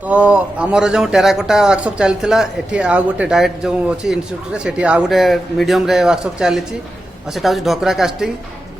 तो आमर जो टेराकोटा वर्कशॉप चलता एटी आउ गोटे डायट जो अच्छी इन्स्टिट्यूट से आउ गोटे मीडियम रे वर्कशॉप चली और सेटा हूँ ढोकरा कास्टिंग।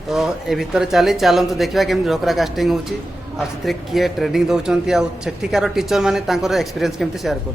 तो ए भितर चलतु देखा केमी ढोकरा कास्टिंग होची से किए ट्रेनिंग दौरान आठिकार टीचर मैंने एक्सपीरियंस केमती शेयर कर।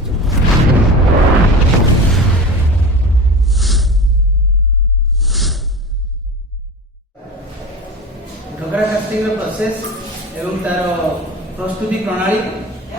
ढोकरा कास्टिंग प्रोसेस एवं तार प्रस्तुति प्रणाली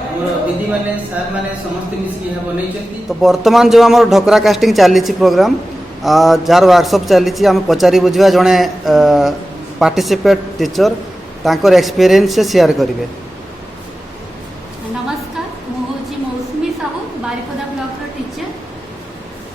दीदी माने सर माने समस्त मिसिक बनै। तो वर्तमान जो आम ढोकरा कास्टिंग चली प्रोग्राम जार वर्कशॉप चली आम पचारि बुझा जड़े पार्टिसिपेट टीचर तांकर एक्सपीरियंस शेयर करेंगे। नमस्कार मुझे मौसुमी साहू बारिपदा ब्लॉक रो टीचर।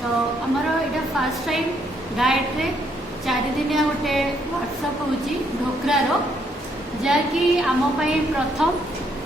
तो आमर यहाँ फर्स्ट टाइम डाएट रे 4 दिनिया गोटे वर्कशॉप होची ढोकरा रो जहाँकि आम प्रथम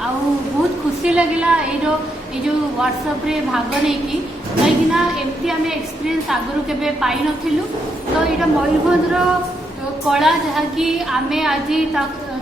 आउ बहुत खुशी लगिला ये जो वर्कशॉप रे भाग नहीं कहीं एमती आम एक्सपीरियंस आगु केबे पाई नथिलु। तो यहाँ मयूरभंज रो कला जहाँकि आम आज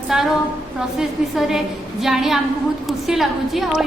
तार प्रोसेस विषय जानी आमको बहुत खुशी लगुच। और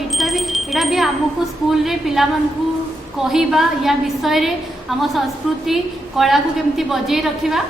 भी आमको स्कूल रे पिला मानकु कहिबा या विषय रे आम संस्कृति कला को केमती बजै रखिबा।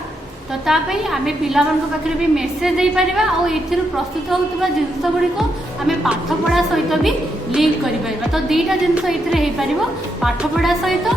तो तापई आमे पिला मानक पाखरे भी मेसेज दे परिबा और एथिरु प्रस्तुत होतबा जिंस गुडी को आमे पाठ पढ़ा सहित भी लिंक करि परिबा। तो दुईटा जिंस एथिरे हे परिबो पाठ पढ़ा सहित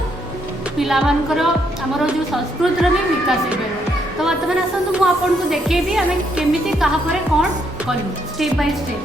पिला मानकर हमर जो संस्कृति रो भी विकास हे परिबो। तो वर्तमान आसतु मु आपन को देखेबी आमे केमिति कहा परे कोन करिबो स्टेप बाय स्टेप।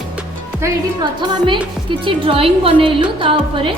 तो एठी प्रथम आमे किछि ड्राइंग बनेलु ता ऊपर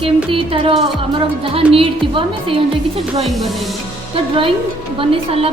केमिति तार हमर जहा नीड थिबो आमे सेहि अनुसार किछि ड्राइंग बनेलु। तो ड्राइंग बन सारा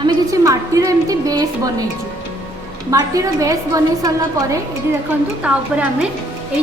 आम कि माटीर एमती बेस बनईचु। माटीर बेस बन सारा ये देखु तापर आम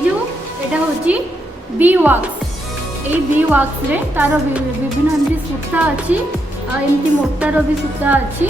जो यहाँ हूँ बी वाक्स ये बी वाक्स रे तार विभिन्न एमती सूता अच्छी एमती मोटार भी सूता अच्छी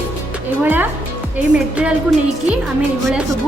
ये मेटेरियल को लेकिन आम ये सब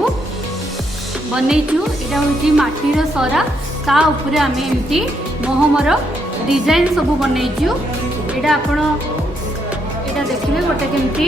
बनईचु। यहाँ हूँ माटीर सरा ता उपरे आम एमती मोहमर डिजाइन सब बनईचु। यहाँ आपण एटा देखिए गोटे केमती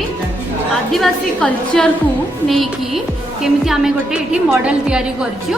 आदिवासी कल्चर को लेकिन केमती आमे गोटे ये मॉडल तैयारी करचु।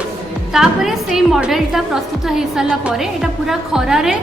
तापरे से मॉडलटा प्रस्तुत हो सारा पर एटा पूरा खरारे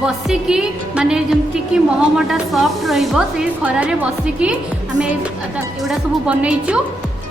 बसिकी माने जमती कि महमटा सॉफ्ट रहिबो से खरारे बसिकी आमे एटा सब बनईचु।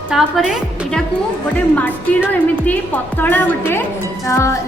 तापरे इटा को गोटे माटीर एमती पतला गोटे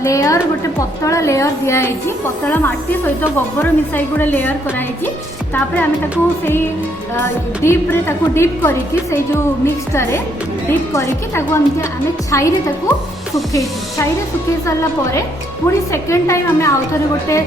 लेयर गोटे पतला लेयर दिखाई पतला माटी सहित गोबर मिसाई गोटे लेयर कराई। तापरे आमे ताको से डीप रे ताको डीप करिकी से जो मिक्सचर डीप करिकी ताको आमे छाई रे ताको सुखे छाई रे सुखे सारा पर पुणी सेकेंड टाइम आमे आउ थरे गोटे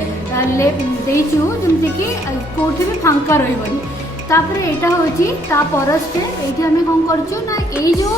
देइछु जेमति कि कोठी भी फांका रहिबनी। तापर यहाँ हूँ ता परस्ते ये आम कौन करचु ना ये जो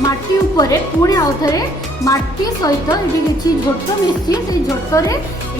माटी उपरे पुणी आउ थे माटी सहित ये किसी झोट मिसी से झोटर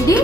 ये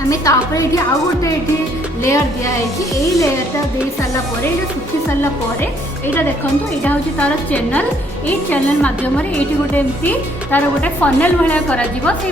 आम तापर ये आउ गोटे ये लेयर दिखाई यही लेयरटा दे सारापर ये सुखी सारापर यहाँ देखो यहाँ हूँ तार चैनल ये चैनल मध्यम ये गोटे एमती तार गोटे फनेल भाया कर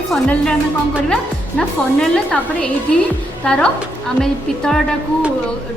फनेल आम कौन करवा ना फनेल तापर ये तार आम पितलटा को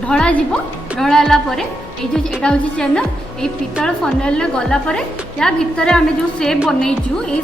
ढला जीव ढलाला परे जो यहाँ हूँ चैनल ये पितल फनेल गला परे या भितर आम जो सेप बनईचु ये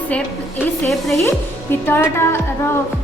सेप रे ही पितलटार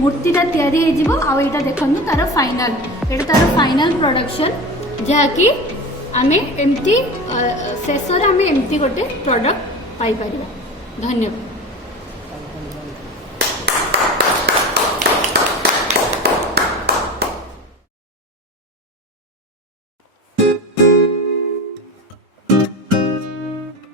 मूर्तिटा तैयारी हो आईटा देखु तार फाइनाल ये तार फाइनाल प्रोडक्शन जहाँकि आम एमती शेष आम एमती गोटे प्रोडक्ट पाई परिबा। धन्यवाद।